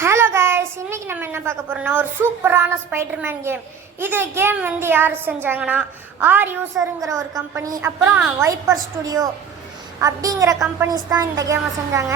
Hello guys, இன்னைக்கு நம்ம என்ன பார்க்க போறோம்னா ஒரு சூப்பரான ஸ்பைடர்மேன் கேம். இது கேம் வந்து யார் செஞ்சாங்கன்னா ஆர் யூசருங்கிற ஒரு கம்பெனி, அப்புறம் வைப்பர் ஸ்டுடியோ அப்படிங்கிற கம்பெனிஸ் தான் இந்த கேமை செஞ்சாங்க.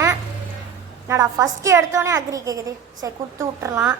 என்னடா ஃபஸ்ட்டு எடுத்தோடனே அக்ரி கேட்குது, சரி கொடுத்து விட்டுறலாம்.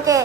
ஓகே,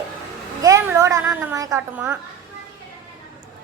கேம் லோட் ஆனால் அந்த மாதிரி காட்டுமா?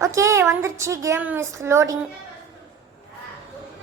ஓகே வந்துருச்சு, game is loading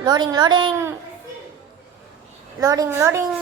loading loading loading loading.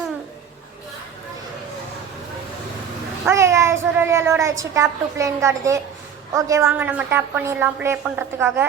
Okay guys, ஒரு வழியாக லோட் ஆகிடுச்சு. டேப் டு பிளேன்னு காட்டுது. ஓகே வாங்க நம்ம டேப் பண்ணிடலாம் ப்ளே பண்ணுறதுக்காக.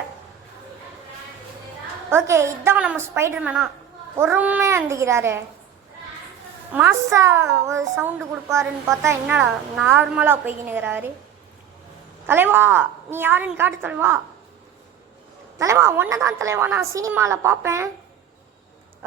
ஓகே, இதுதான் நம்ம ஸ்பைடர்மேனா பொறுமையாக இருந்துக்கிறாரு. மாசா ஒரு சவுண்டு கொடுப்பாருன்னு பார்த்தா என்னடா நார்மலாக போய்க்கினுக்கிறாரு. தலைவா நீ யாருன்னு காட்டு தலைவா. தலைவா ஒன்றை தான் தலைவா, நான் சினிமாவில் பார்ப்பேன்.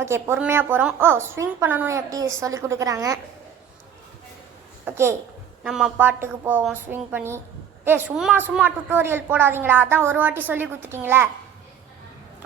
ஓகே பொறுமையாக போகிறோம். ஓ ஸ்விங் பண்ணணும் எப்படி சொல்லி கொடுக்குறாங்க. ஓகே நம்ம பாட்டுக்கு போவோம் ஸ்விங் பண்ணி. சும்மா சும்மா டுட்டோரியல் போடாதீங்களா, அதான் ஒரு வாட்டி சொல்லி கொடுத்துட்டீங்களே.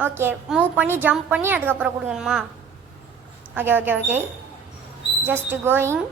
ஓகே மூவ் பண்ணி ஜம்ப் பண்ணி அதுக்கப்புறம் கொடுக்கணுமா? Okay okay okay just going.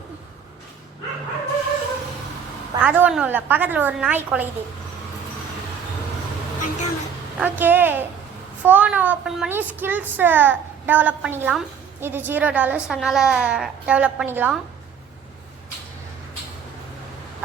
அது ஒன்றும் இல்லை, பக்கத்தில் ஒரு நாய் குலையுது. ஓகே ஃபோனை ஓப்பன் பண்ணி ஸ்கில்ஸ் டெவலப் பண்ணிக்கலாம். இது $0, அதனால் டெவலப் பண்ணிக்கலாம்.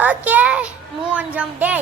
Okay move and jump. டே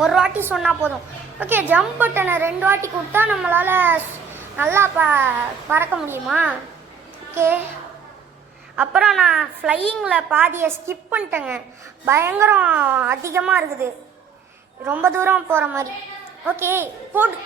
ஒரு வாட்டி சொன்னால் போதும். ஓகே ஜம்ப் பட்டனை 2 வாட்டி கொடுத்தா நம்மளால் நல்லா பறக்க முடியுமா? ஓகே அப்புறம் நான் ஃப்ளையிங்கில் பாதியை ஸ்கிப் பண்ணிட்டேங்க. பயங்கரம் அதிகமாக இருக்குது, ரொம்ப தூரம் போகிற மாதிரி. ஓகே போடு,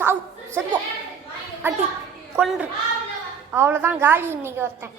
சாவு செத்துப்போம், அடி கொன்று, அவ்வளோதான் காலி இன்னைக்கு ஒருத்தன்.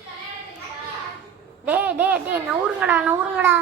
டே டே டே நவுருங்கடா நவுருங்கடா.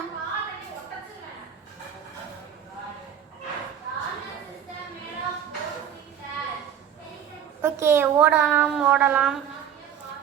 ஓகே ஓடலாம் ஓடலாம்.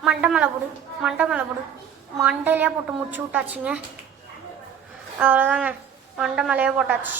மண்டை மேலே போடு, மண்டை மேலே போடு. மண்டையிலே போட்டு முடிச்சு விட்டாச்சுங்க. அவ்வளோதாங்க, மண்டை மேலேயே போட்டாச்சு.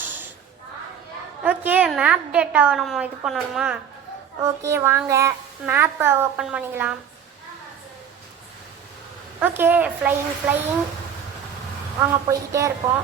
ஓகே மேப் டேட்டாவை நம்ம இது பண்ணணுமா? ஓகே வாங்க மேப்பை ஓப்பன் பண்ணிக்கலாம். ஓகே ஃப்ளையிங் ஃப்ளையிங் வாங்க போய்கிட்டே இருப்போம்.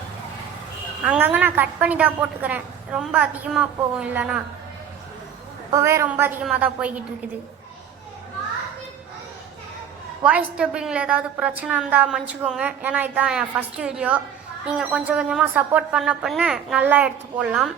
அங்கங்கே நான் கட் பண்ணி தான் போட்டுக்கிறேன், ரொம்ப அதிகமாக போகும். இல்லைனா இப்போவே ரொம்ப அதிகமாக தான் போய்கிட்டு இருக்குது. வாய்ஸ் டப்பிங்கில் ஏதாவது பிரச்சனை இருந்தால் மன்னிச்சிக்கோங்க, ஏன்னா இதுதான் என் ஃபஸ்ட் வீடியோ. நீங்கள் கொஞ்சம் கொஞ்சமாக சப்போர்ட் பண்ண நல்லா எடுத்து போடலாம்.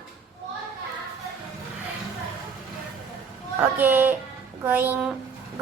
Okay going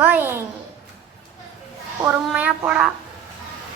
going. பொறுமையாக போடா,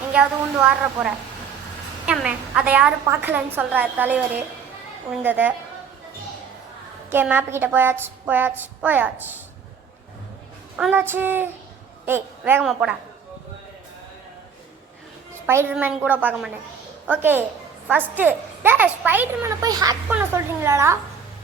எங்கேயாவது உண்டு வாடுற போகிற. ஏம்மே அதை யாரும் பார்க்கலன்னு சொல்கிறார் தலைவர் உண்டதை. ஓகே மேப்பு கிட்ட போயாச்சு போயாச்சு போயாச்சு வந்தாச்சு. வேகமாக போடா, ஸ்பைடர்மேன் கூட பார்க்க மாட்டேன். ஓகே ஃபஸ்ட்டு ஸ்பைடர்மேனை போய் ஹேக் பண்ண சொல்கிறீங்களாடா?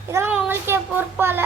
இதெல்லாம் உங்களுக்கே பொறுப்பால்.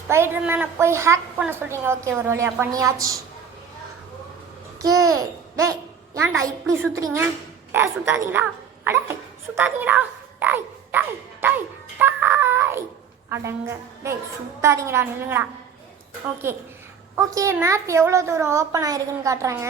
ஸ்பைடர்மேனை போய் ஹேக் பண்ண சொல்கிறீங்க. ஓகே ஒரு வழியாக பண்ணியாச்சு. ஓகே ஏன்டா இப்படி சுற்றுறீங்க? சுத்தாதீங்களா, அடே சுத்தாதீங்களா, டாய் டாய் டாய் டாய் அடங்க. சுத்தாதீங்களா, நில்லுங்களா. ஓகே ஓகே மேப் எவ்வளோ தூரம் ஓப்பன் ஆகிருக்குன்னு காட்டுறாங்க.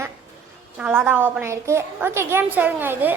நல்லா தான் ஓப்பன் ஆகிருக்கு. ஓகே கேம் சேவிங் ஆகுது.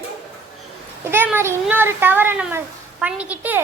இதே மாதிரி இன்னொரு டவரை நம்ம பண்ணிக்கிட்டு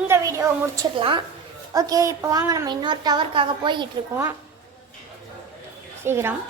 இந்த வீடியோவை முடிச்சிடலாம். ஓகே இப்போ வாங்க நம்ம இன்னொரு டவருக்காக போய்கிட்டு இருக்கோம். சீக்கிரம்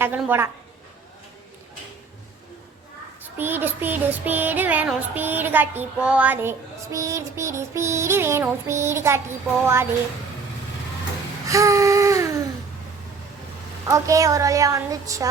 டக்குன்னு போடா. ஸ்பீடு ஸ்பீடு ஸ்பீடு வேணும், ஸ்பீடு காட்டி போவாது. ஸ்பீடு ஸ்பீடு ஸ்பீடு வேணும், ஸ்பீடு காட்டி போவாது. ஓகே ஒரு வழியாக வந்துச்சா?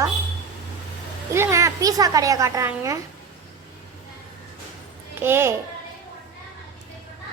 இல்லைங்க பீஸா கடையை காட்டுறாங்க. ஓகே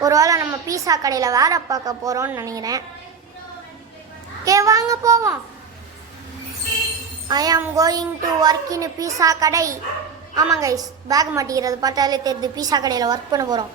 ஒரு வேளை நம்ம பீஸா கடையில் வேலை பார்க்க போகிறோம்னு நினைக்கிறேன். ஓகே வாங்க போவோம். I am going to work in pizza கடை. ஆமாம் கைஸ், பேக் மாட்டிக்கிறது பார்த்தாலே தெரியுது பீஸா கடையில் ஒர்க் பண்ண போகிறோம்.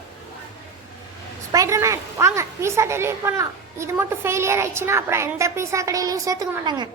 ஸ்பைடர்மேன் வாங்க பீஸா டெலிவரி பண்ணலாம். இது மட்டும் ஃபெயிலியர் ஆயிடுச்சுன்னா அப்புறம் எந்த பீஸா கடையிலையும் சேர்த்துக்க மாட்டாங்க.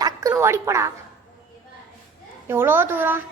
டக்குன்னு ஓடிப்போடா. எவ்வளோ தூரம்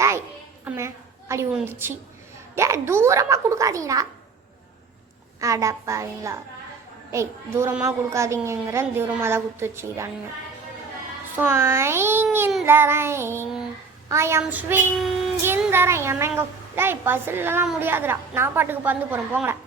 டாய் ஆமே அடி விழுந்துச்சு. தூரமாக கொடுக்காதீங்களா, அடப்பாவீங்களா. தூரமாக கொடுக்காதீங்கிற தூரமாக தான் கொடுத்து வச்சுக்கிறானுங்க. Swing in the rain, I am swing இங்கேருந்து தரேன் என் மேங்கோ. டேய் பசிலெலாம் முடியாதுடா, நான் பாட்டுக்கு பறந்து போகிறேன் போங்களேன்.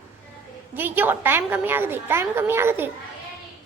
ஐயோ டைம் கம்மியாகுது, டைம் கம்மியாகுது.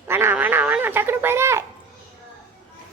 வேணாம் வேணாம் வேணாம், டக்குன்னு போயிடு.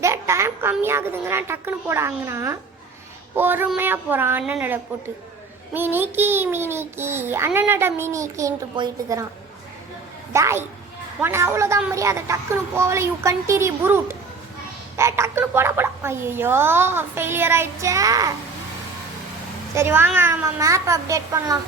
டே டைம் கம்மியாகுதுங்கிறான், டக்குன்னு போடாங்கன்னா பொறுமையாக போகிறான் அண்ணனோட போட்டு. மினிக்கி மினிக்கி அண்ணனோட மினிக்கின்ட்டு போயிட்டு இருக்கிறான். டாய் உன்னை அவ்வளோதான் மரியாதை, டக்குன்னு போகல, யூ கண்டிரி புரூட். டே டக்குன்னு போட. ஐயோ ஃபெயிலியர் ஆயிடுச்சே. சரி வாங்க நம்ம மேப் அப்டேட் பண்ணலாம்.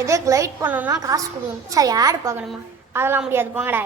எதே கிளைட் பண்ணணும்னா காசு கொடுக்கணும். சரி ஆடு பார்க்கணுமா, அதெல்லாம் முடியாது போங்கடா.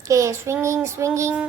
Okay swinging.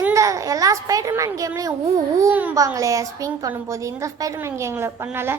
இந்த எல்லா ஸ்பைடர்மேன் கேம்லேயும் ஊம்பாங்களே ஸ்விங் பண்ணும்போது, இந்த ஸ்பைடர்மேன் கேமில் பண்ணலை.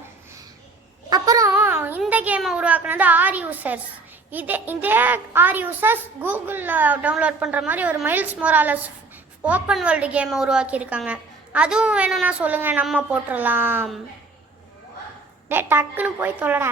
அப்புறம் இந்த கேமை உருவாக்குனது ஆர் யூசர்ஸ். இதே ஆர் யூசர்ஸ் கூகுளில் டவுன்லோட் பண்ணுற மாதிரி ஒரு மைல்ஸ் மொராலஸ் ஓப்பன் வேர்ல்டு கேமை உருவாக்கியிருக்காங்க. அதுவும் வேணும்னா சொல்லுங்கள், நம்ம போட்டுடலாம். டக்குன்னு போய் தொலைடா.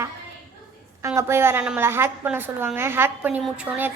அங்கே போய் வர நம்மளை ஹேக் பண்ண சொல்லுவாங்க. ஹேக் பண்ணி முடிச்சோடனே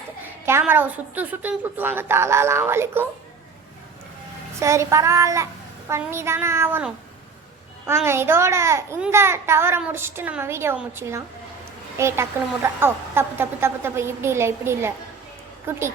கேமராவை சுற்றுவாங்க, தாளாலாம் வலிக்கும். சரி பரவாயில்ல, பண்ணி தானே ஆகணும். வாங்க இதோட இந்த டவரை முடிச்சுட்டு நம்ம வீடியோவை முடிச்சிடலாம். டக்குன்னு முட்றா. ஓ தப்பு, இப்படி இல்லை. குட்டி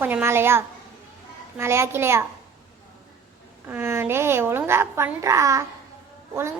கொஞ்சம் மேலையா கீழையா? டே ஒழுங்கா பண்ணுறா. ஒரு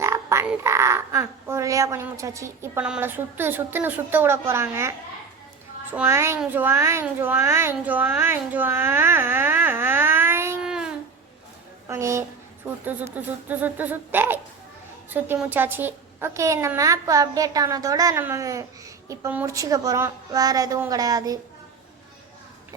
வழியாக பண்ணி முடிச்சாச்சு. இப்போ நம்மளை சுற்றுன்னு சுத்த விட போகிறாங்க. ஓகே சுற்றி முடிச்சாச்சு. ஓகே இந்த மேப் அப்டேட் ஆனதோட நம்ம இப்போ முடிச்சுக்க போகிறோம், வேறு எதுவும் கிடையாது.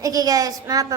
Okay guys map